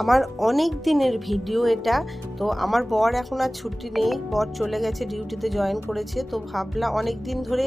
আমার অনেক দিনের ভিডিও এটা। তো আমার বর এখন আর ছুটি নেই, বর চলে গেছে, ডিউটিতে জয়েন করেছে। তো ভাবলাম অনেক দিন ধরে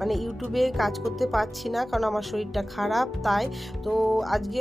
মানে ইউটিউবে কাজ করতে পারছি না, কারণ আমার শরীরটা খারাপ। তাই তো আজকে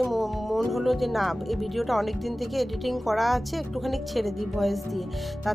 মন হলো যে না, এই ভিডিওটা অনেক দিন থেকে এডিটিং করা আছে, একটুখানি ছেড়ে দিই ভয়েস দিয়ে।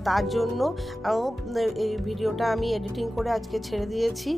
তার জন্য এই ভিডিওটা আমি এডিটিং করে আজকে ছেড়ে দিয়েছি।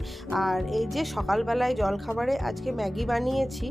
আর এই যে সকালবেলায় জলখাবারে আজকে ম্যাগি বানিয়েছি।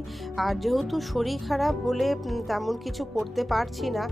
আর যেহেতু শরীর খারাপ বলে তেমন কিছু করতে পারছি না,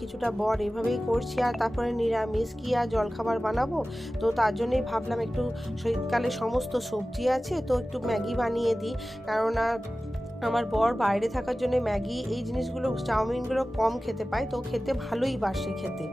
কিছুটা বর এভাবেই করছি। আর তারপরে নিরামিষ কি আর জলখাবার বানাবো, তো তার জন্যই ভাবলাম একটু শীতকালে সমস্ত সবজি আছে, তো একটু ম্যাগি বানিয়ে দিই। কেননা আমার বর বাইরে থাকার জন্য ম্যাগি এই জিনিসগুলো, চাউমিনগুলো কম খেতে পায়, তো খেতে ভালোই বাসে খেতে।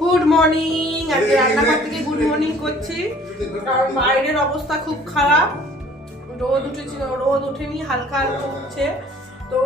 গুড মর্নিং, আজকে রান্নাঘর থেকে গুড মর্নিং করছি, কারণ বাইরের অবস্থা খুব খারাপ। রোদ উঠেনি, হালকা হালকা উঠছে। তো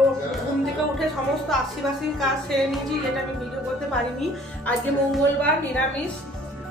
ঘুম থেকে উঠে সমস্ত আশিবাসির কাজ সেরে নিয়েছি, যেটা আমি ভিডিও করতে পারিনি। আজকে মঙ্গলবার, নিরামিষ।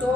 তো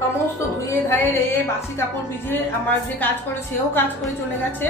সমস্ত ধুয়ে ধায়ে রেয়ে বাসি কাপড় ভিজে আমার যে কাজ করে সেও কাজ করে চলে গেছে।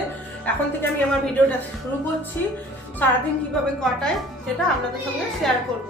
এখন থেকে আমি আমার ভিডিওটা শুরু করছি। সারাদিন কিভাবে কাটায় সেটা আপনাদের সঙ্গে শেয়ার করব।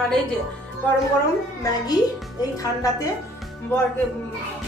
আর এই যে গরম গরম ম্যাগি, এই ঠান্ডাতে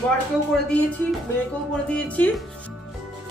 বরকেও করে দিয়েছি, মেয়েকেও করে দিয়েছি।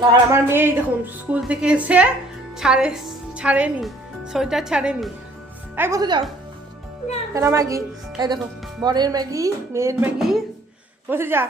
আর আমার মেয়ে দেখুন স্কুল থেকে এসে ছাড়েনি, সোয়েটার ছাড়েনি। এই বসে যাও, কেন ম্যাগি, এই দেখো বরের ম্যাগি, মেয়ের ম্যাগি, বসে যা।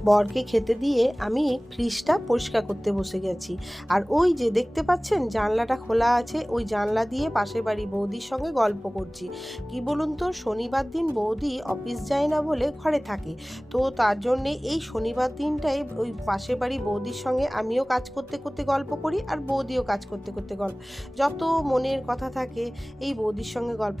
বরকে খেতে দিয়ে আমি ফ্রিজটা পরিষ্কার করতে বসে গেছি। আর ওই যে দেখতে পাচ্ছেন জানলাটা খোলা আছে, ওই জানলা দিয়ে পাশের বাড়ি বৌদির সঙ্গে গল্প করছি। কি বলুন তো, শনিবার দিন বৌদি অফিস যায় না বলে ঘরে থাকে, তো তার জন্যে এই শনিবার দিনটাই ওই পাশের বাড়ি বৌদির সঙ্গে আমিও কাজ করতে করতে গল্প করি, আর বৌদিও কাজ করতে করতে গল্প, যত মনের কথা থাকে এই বৌদির সঙ্গে গল্প।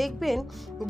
দেখবেন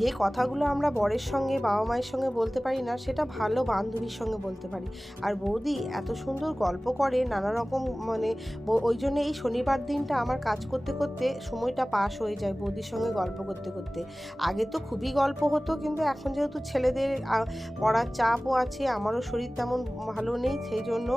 যে কথাগুলো আমরা বরের সঙ্গে, বাবা মায়ের সঙ্গে বলতে পারি না, সেটা ভালো বান্ধবীর সঙ্গে বলতে পারি। আর বৌদি এত সুন্দর গল্প করে নানা রকম, মানে ওই জন্য এই শনিবার দিনটা আমার কাজ করতে করতে সময়টা পাস হয়ে যায় বৌদির সঙ্গে গল্প করতে করতে। আগে তো খুবই গল্প হতো, কিন্তু এখন যেহেতু ছেলেদের পড়ার চাপও আছে, আমারও শরীর তেমন ভালো নেই, সেই জন্য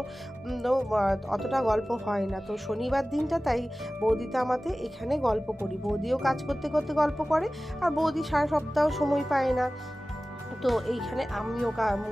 অতটা গল্প হয় না। তো শনিবার দিনটা তাই বৌদিতে আমাদের এখানে গল্প করি, বৌদিও কাজ করতে করতে গল্প করে, আর বৌদি সারা সপ্তাহ সময় পায় না, তো এইখানে আমিও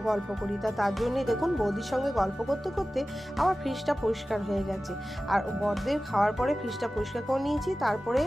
গল্প করি। তার জন্যই দেখুন বৌদির সঙ্গে গল্প করতে করতে আমার ফ্রিজটা পরিষ্কার হয়ে গেছে। আর বরদের খাওয়ার পরে ফ্রিজটা পরিষ্কার করে নিয়েছি, তারপরে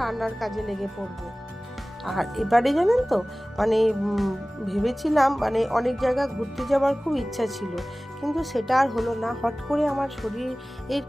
রান্নার কাজে লেগে পড়বো। আর এবারে জানেন তো, মানে ভেবেছিলাম মানে অনেক জায়গা ঘুরতে যাওয়ার খুব ইচ্ছা ছিল, কিন্তু সেটা আর হলো না। হট করে আমার শরীর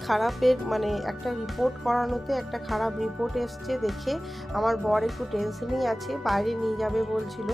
খারাপের মানে একটা রিপোর্ট করানোতে একটা খারাপ রিপোর্ট এসছে দেখে আমার বর একটু টেনশনই আছে, বাইরে নিয়ে যাবে বলছিল।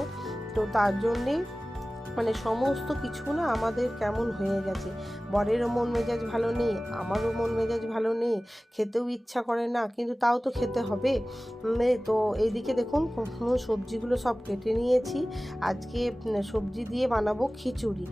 তো তার জন্যেই মানে সমস্ত কিছু না আমাদের কেমন হয়ে গেছে। বরেরও মন মেজাজ ভালো নেই, আমারও মন মেজাজ ভালো নেই, খেতেও ইচ্ছা করে না, কিন্তু তাও তো খেতে হবে। তো এইদিকে দেখুন সবজিগুলো সব কেটে নিয়েছি। আজকে সবজি দিয়ে বানাবো খিচুড়ি।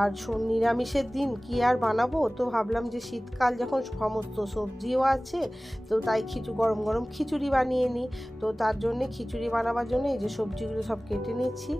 আর নিরামিষের দিন কি আর বানাবো, তো ভাবলাম যে শীতকাল যখন সমস্ত সবজিও আছে, তো তাই গরম গরম খিচুড়ি বানিয়ে নিই। তো তার জন্যে খিচুড়ি বানাবার জন্য এই যে সবজিগুলো সব কেটে নিচ্ছি।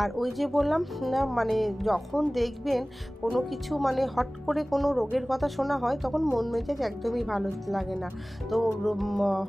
আর ওই যে বললাম না, মানে যখন দেখবেন কোনো কিছু মানে হট করে কোনো রোগের কথা শোনা হয়, তখন মন মেজাজ একদমই ভালো লাগে না। তো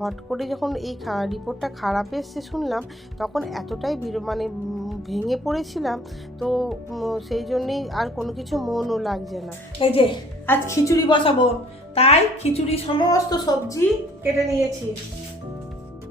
হট করে যখন এই রিপোর্টটা খারাপ এসছে শুনলাম, তখন এতটাই মানে ভেঙে পড়েছিলাম, তো সেই জন্যেই আর কোনো কিছু মনও লাগছে না। এই যে আজ খিচুড়ি বসাবো, তাই খিচুড়ি সমস্ত সবজি কেটে নিয়েছি।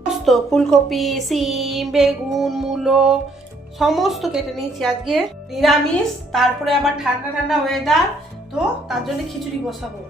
সমস্ত ফুলকপি, সিম, বেগুন, মূলো সমস্ত কেটে নিয়েছি। আজকে নিরামিষ, তারপরে আবার ঠান্ডা ঠান্ডা ওয়েদার, তো তার জন্য খিচুড়ি বসাবো।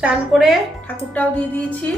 চান করে ঠাকুরটাও দিয়ে দিয়েছি।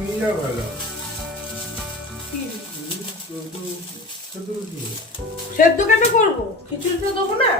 নিয়ে যাওয়া ভালো। সেদ্ধ কেন করবো, খিচুড়ি তো দেবো না।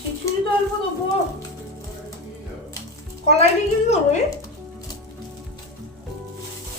খিচুড়ি তো অল্প দেবো। কলাই নিয়ে কি করবো?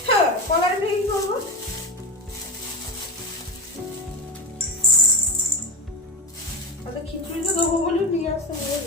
হ্যাঁ, কলাই নিয়ে কি করবো? খিচুড়ি তো দেবো বলে নিয়ে আসতে হবে।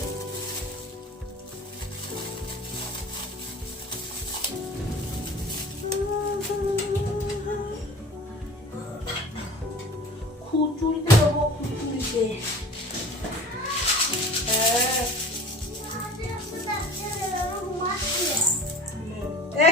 খুচুড়িতে দেবো, খুচুড়িতে।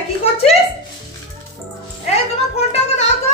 কি করছিস? তোমার ফোনটা আমাকে দাও তো।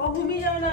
ও ঘুমিয়ে যাবে না।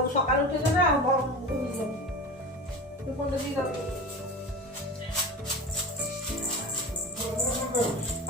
ও সকালে উঠে যাবে, ঘুমিয়ে যাবে। তুই ফোনটা দিয়ে দাও।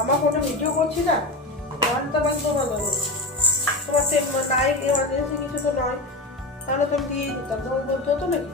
আমার ফোনটা ভিডিও করছি না, তো তোমার নাই এমার্জেন্সি কিছু তো নয়, তাহলে তো দিয়ে দিতাম, তোমার বলতে হতো নাকি?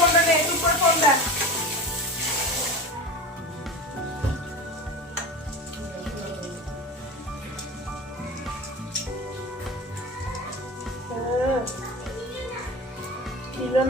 ফোনটা নেই, একটু করে ফোন দেন।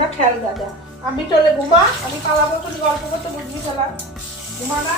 না খেয়াল দাদা, আমি চলে ঘুমা, আমি পালাবো, তুমি গল্প করতে বুঝবি ফেলা। ঘুমা না,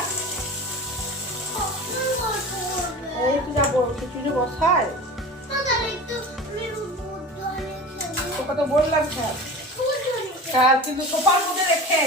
এই তো যাবো খিচুড়ি বসায়, তোকে তো বললাম খেয়াল খেয়াল, কিন্তু সোফার মধ্যে রেখে।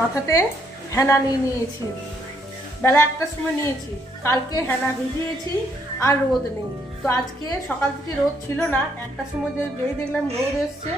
মাথাতে হেনা নিয়ে নিয়েছি, বেলা 1টার সময় নিয়েছি। কালকে হেনা ভিজিয়েছি আর রোদ নেই, তো আজকে সকাল থেকে রোদ ছিল না, 1টার সময় যেই দেখলাম রোদ এসছে,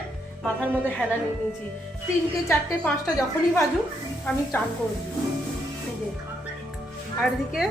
মাথার মধ্যে হেনা নিয়ে নিয়েছি। 3টে 4টে 5টা যখনই বাজুক আমি চান করবি। আর এদিকে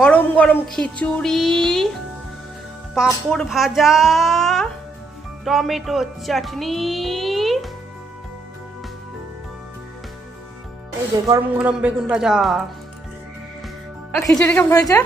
গরম গরম খিচুড়ি, পাঁপড় ভাজা, টমেটো চাটনি, এই যে গরম গরম বেগুন ভাজা। আর খিচুড়ি কেমন হয়েছে?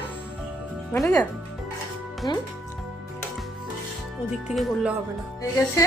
ভালো যা। ওদিক থেকে করলে হবে না, হয়ে গেছে।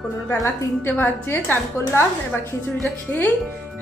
কোনো বেলা 3টে বাজছে, চান করলাম, এবার খিচুড়িটা খেয়েই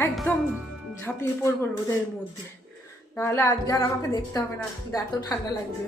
একদম ঝাঁপিয়ে পড়বো রোদের মধ্যে, নাহলে আজকে আর আমাকে দেখতে হবে না, এত ঠান্ডা লাগবে।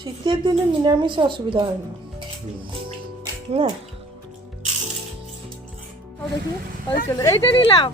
শীতের দিনে নিরামিষে অসুবিধা হয় না, না? দেখি চলো, এইটা নিলাম।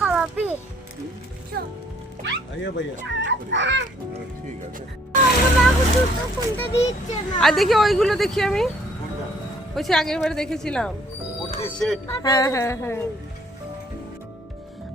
খাওয়াবি? আর দেখি ওইগুলো দেখি, আমি ওই আগের বারে দেখেছিলাম। হ্যাঁ হ্যাঁ হ্যাঁ।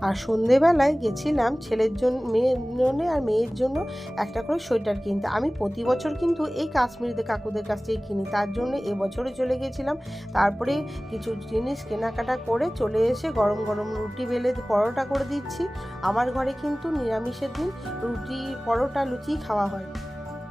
আর সন্ধেবেলায় গেছিলাম ছেলের জন্য, মেয়ের জন্য আর মেয়ের জন্য একটা করে সোয়েটার কিনতে। আমি প্রতি বছর কিন্তু এই কাশ্মীরিতে কাকুদের কাছ থেকে কিনি, তার জন্য এবছরে চলে গেছিলাম। তারপরে কিছু জিনিস কেনাকাটা করে চলে এসে গরম গরম রুটি বেলে পরোটা করে দিচ্ছি। আমার ঘরে কিন্তু নিরামিষের দিন রুটি, পরোটা, লুচি খাওয়া হয়,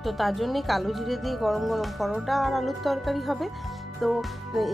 তো তার জন্যে কালো জিরে দিয়ে গরম গরম পরোটা আর আলুর তরকারি হবে। তো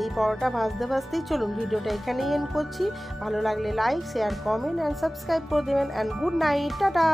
এই পরোটা ভাজতে ভাজতেই চলুন ভিডিওটা এখানেই এন্ড করছি। ভালো লাগলে like, share, comment and subscribe করে দেবেন। And good night, tata.